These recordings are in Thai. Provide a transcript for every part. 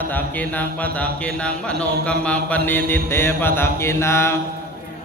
ปตักกินังปตักกินังมโนกัมมังปณิติเตปตักกินัง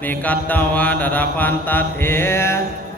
นิกัตตวาดาพันตัเถ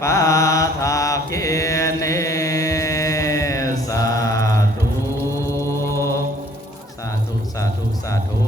ปาทาเกเนสาธุสาธุสาธุสาธุ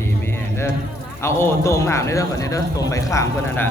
ดีๆมีเองเด้อเอาโอ้ตรงน้ำนี่เด้อแบบนี้เด้อตรงไปข้างเพื่อนนั่นแหละ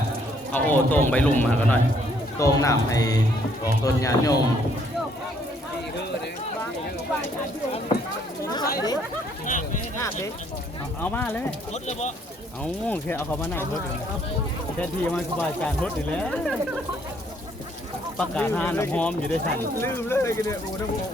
เอาโอ้ตรงไปลุ่มมากันหน่อยตรงน้ำให้ของต้นญาติโยมเอามาเลยรถเลยบ่เอาแค่เอาเขามาหน้ารถเลยแค่ทีมันคือบาการรถอยู่แล้วประกาศหาน้ำหอมอยู่ได้สั่นลืมเลยกันเนี่ยโอ้น้ำหอม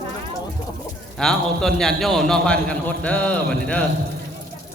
เอาต้นหยาดโยนอพันกันฮดเด้อวันนี้เด้อ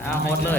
เอาฮดเลย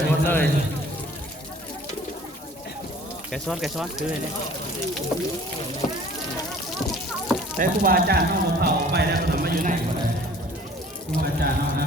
แกซ้อนคือเนี่ยแต่ครูบาอาจารย์เอาเผาไปแล้วมันมาอยู่ไหนก็ได้ครูบาอาจารย์เอานะ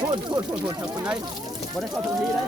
พูดทำเป็นไงบ่ได้เข้าตรงนี้ได้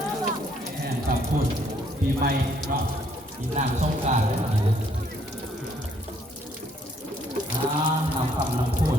ขอบคุณปีใหม่เนาะปีหน้าสงกรานต์เลยนำคำนำพูด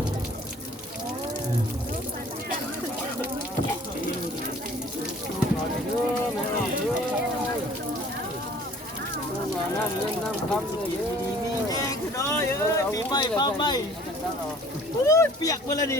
น้ำคำเลยมีแดงขึ้นน้อยปีใหม่ฟ้าใหม่เปียกหมดแล้วดิ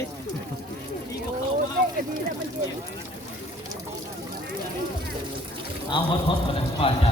เอาฮดๆกันก่อนจ้ะ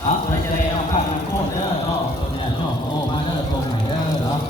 เราจะได้เอาข้าวโพดเด้อเนาะตัวเนี่ยชอบโอ้มาเด้อตรงไหนเด้อเนาะ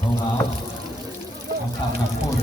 ตรงเราเอาข้าวโพด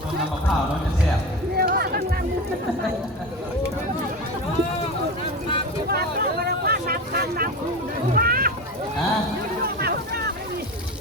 คนทำกับข้าวแล้วจะแซ่บ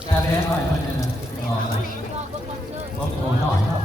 จะเลี้ยงหน่อยเพื่อนนะรบโตหน่อยครับ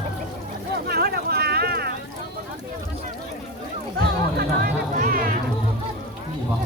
โอ้ได้หน่อยครับนี่บอก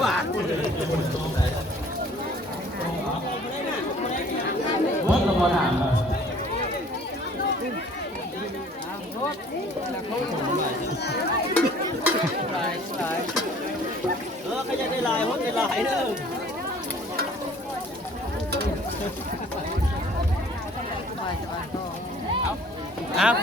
หวานวัดละวันอ่านเลยใครจะได้ลายวัดได้ลายเด้อ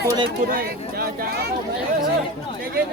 พูดเลยจ้าเอาไปเย็น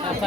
เอาไป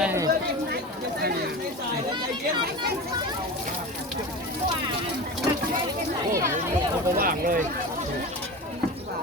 เอาไปว่างเลย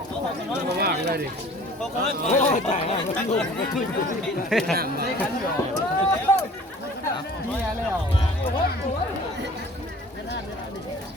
เอาไปว่างเลยดิโอ้ยตายแล้วได้ขันหยอกเมียแล้ว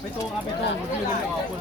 ไปตรงที่มันออกคน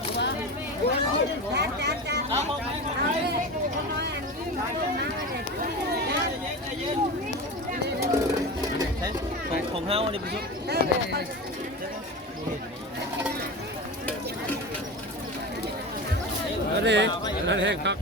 ของเฮาเนี่ยไปชุบนั่นเองครับ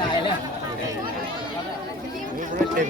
หลายเลยเต็ม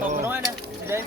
ตรงน้อยนะเด็ก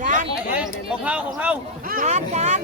จานของเขาจาน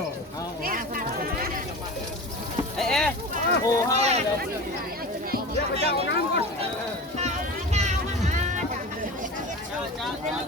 โอ้เฮาเดี๋ยวไปเจ้าน้ำก่อน จาน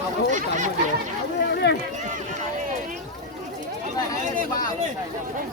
เอาคู่ตามมือเดียว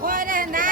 โอ้ยได้ได้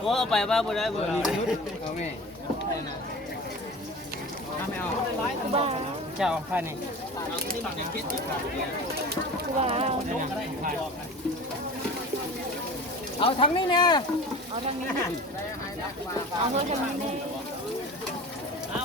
ตัวเอาไปบ้าบ่ได้บ่ดีเอาแม่ไม่เอาเจ้าข้านี่เอาทั้งนี้เนี่ยเอาทั้งนี้เอาเท่านี้เอา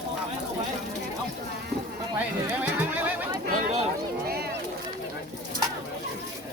ไปเดี๋ยว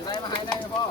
ได้มาให้ได้พ่อ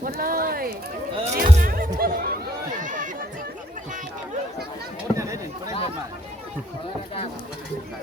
หมดเลย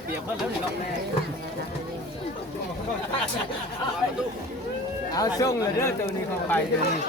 เปียกเพิ่นแล้วนี่น้องแม่เอาส่งเลยเด้อตัวนี้เข้าไปตัวนี้